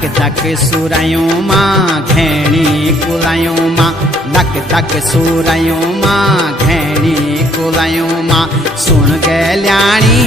धक धक सुरायों मां घेणी कुलायों मां धक धक सुरायों मां घेणी कुलायों मां सुन गल्याणी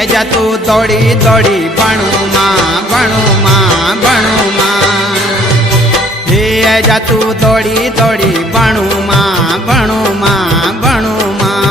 ऐजा तू दौड़ी दौड़ी बणू मां बणू मां बणू मां हे ऐजा तू दौड़ी दौड़ी बणू मां बणू मां बणू मां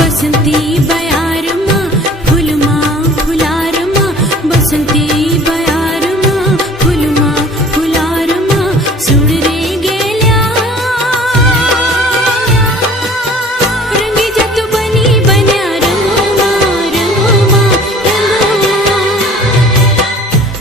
बसंती बयार मां फूल मां फुलार मां बसंती बयार मां फूल मां फुलार मां सुन रे गेल्या रंगी जत बनी बन्या रंगो मां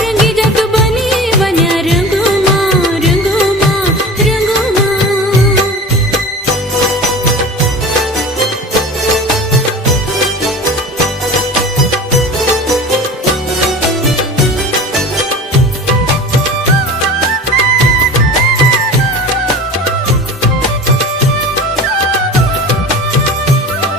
रंगी जत बनी बन्या रंगो मां रंगो मां रंगो मां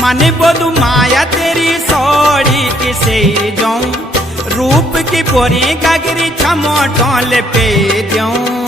माने बोलू माया तेरी सौड़ी किसे जाऊं रूप की बोरी गागरी छमो टोल पे जाऊं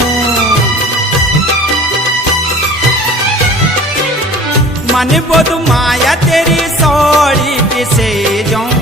माने बोलू माया तेरी सौड़ी किसे जाऊं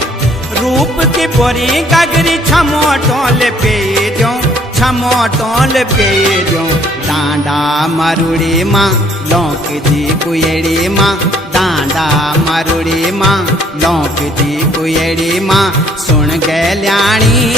रूप की बोरी गागरी छमो टोल पे जाऊं छमो टोल पे जाऊं डांडा मारुड़ी मां लौक दी कुएड़ी मां डांडा मारुड़ी मां लौक दी कुएड़ी मां सुन गल्याणी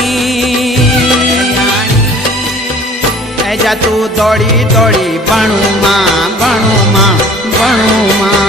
ऐजा तू दौड़ी दौड़ी बणू मां बणू मां बणू मां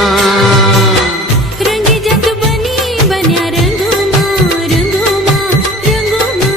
रंगी जत बनी बन्या रंगो मां रंगो मां रंगो मां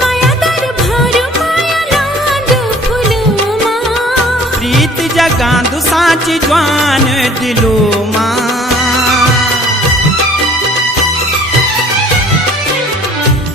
माया दर भार माया लांद फूल मां प्रीत जगांदु सांची ज्वान दिलो मां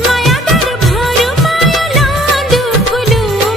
माया दर भार माया लांद फूल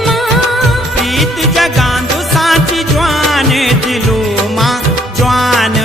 मां प्रीत जगांदु सांची ज्वान दिलो मां ज्वान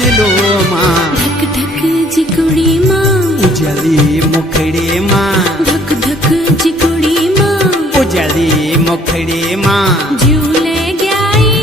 दिलो मां धक धक जिकुड़ी मां उजली मुखड़ी मां धक धक जिकुड़ी मां उजली मुखड़ी मां झूले गयाई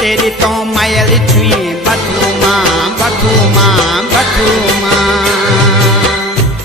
तेरी तो मायल छुई बथू मां बथू मां बथू मां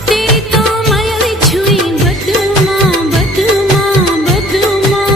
तेरी तो माया छुई बदू मां बदू मां बदू मां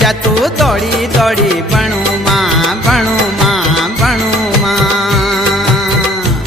जा तू दौड़ी दौड़ी बनू माँ बनू माँ बनू माँ।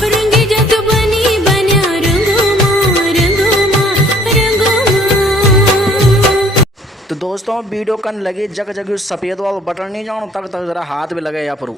रंगी जग बनी बन्या रंगो माँ रंगो माँ रंगो माँ। तो दोस्तों वीडियो कन लगी जग जग सफेद वाला बटन नहीं जानो तक तक जरा हाथ भी लगे या पर